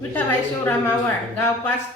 विठाबाई शिवराम आव्हाड, गाव past,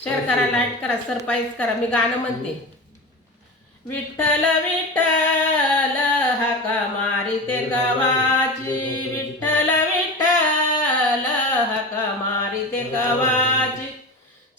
share करा, like करा, सरप्राईज करा. मी गाणं म्हणते. विठ्ठल विठ्ठल हाका मारिते गावाची, विठ्ठल विठ्ठल हाका मारिते गावाची.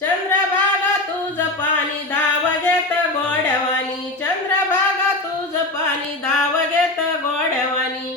चंद्रभागा तुझ पाणी धाव घेत गोड्यावानी, चंद्रभागा तुझ पाणी धाव घेत गोड्यावानी.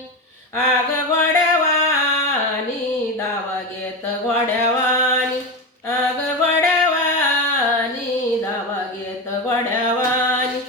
आग गोड्यावानी धाव घेत गोड्यावानी, आग गोड्यावानी धाव घेत गोड्यावानी.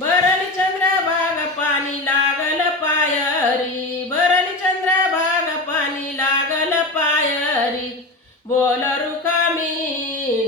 बरली चंद्रभाग पाणी लागल पायरी, बरली चंद्रभाग पाणी लागल पायरी. बोल रुखामी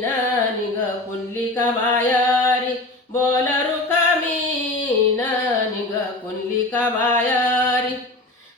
निग कुंडलिका बायारी, बोल रुखामी निग कुंडलिका बायारी.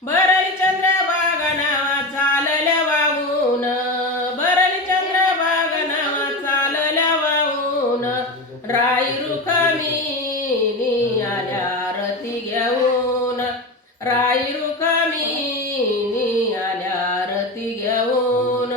बरली चंद्रभाग नावा चालल्या वाहून, बरली चंद्रभाग नावा चालल्या वाहून. राई रुखामी आल्या आरती घेऊन, राई रुखामी आल्या आरती घेऊन.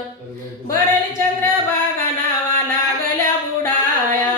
बरली चंद्रभाग नावा लागल्या बुडाया,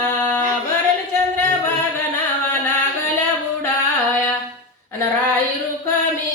बरली चंद्रभाग नावा लागल्या बुडाया. अन राई रुखामी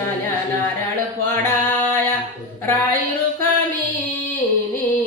आल्या नारळ फोडाया, राई रुखामी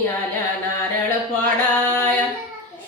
आल्या नारळ फोडाया.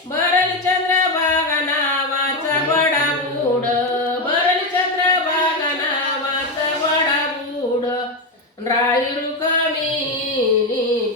बरली चंद्रभाग नावाचा बडा बूड, बरली चंद्रभाग नावाचा बडा बूड. राई रुखामी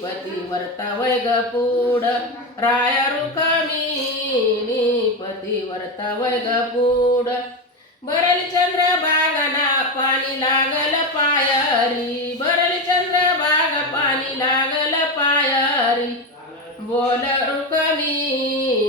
पतिव्रता वै ग पूड, राया रुखामी पतिव्रता वै ग पूड. बरली चंद्रभाग ना पाणी लागल पायरी, बरली चंद्रभाग पाणी लागल पायरी. बोल रुखामी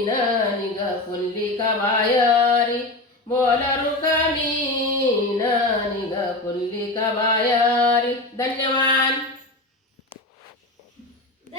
निग कुंडलिका बायारी, बोल रुखामी निग कुंडलिका बायारी. धन्यवाद.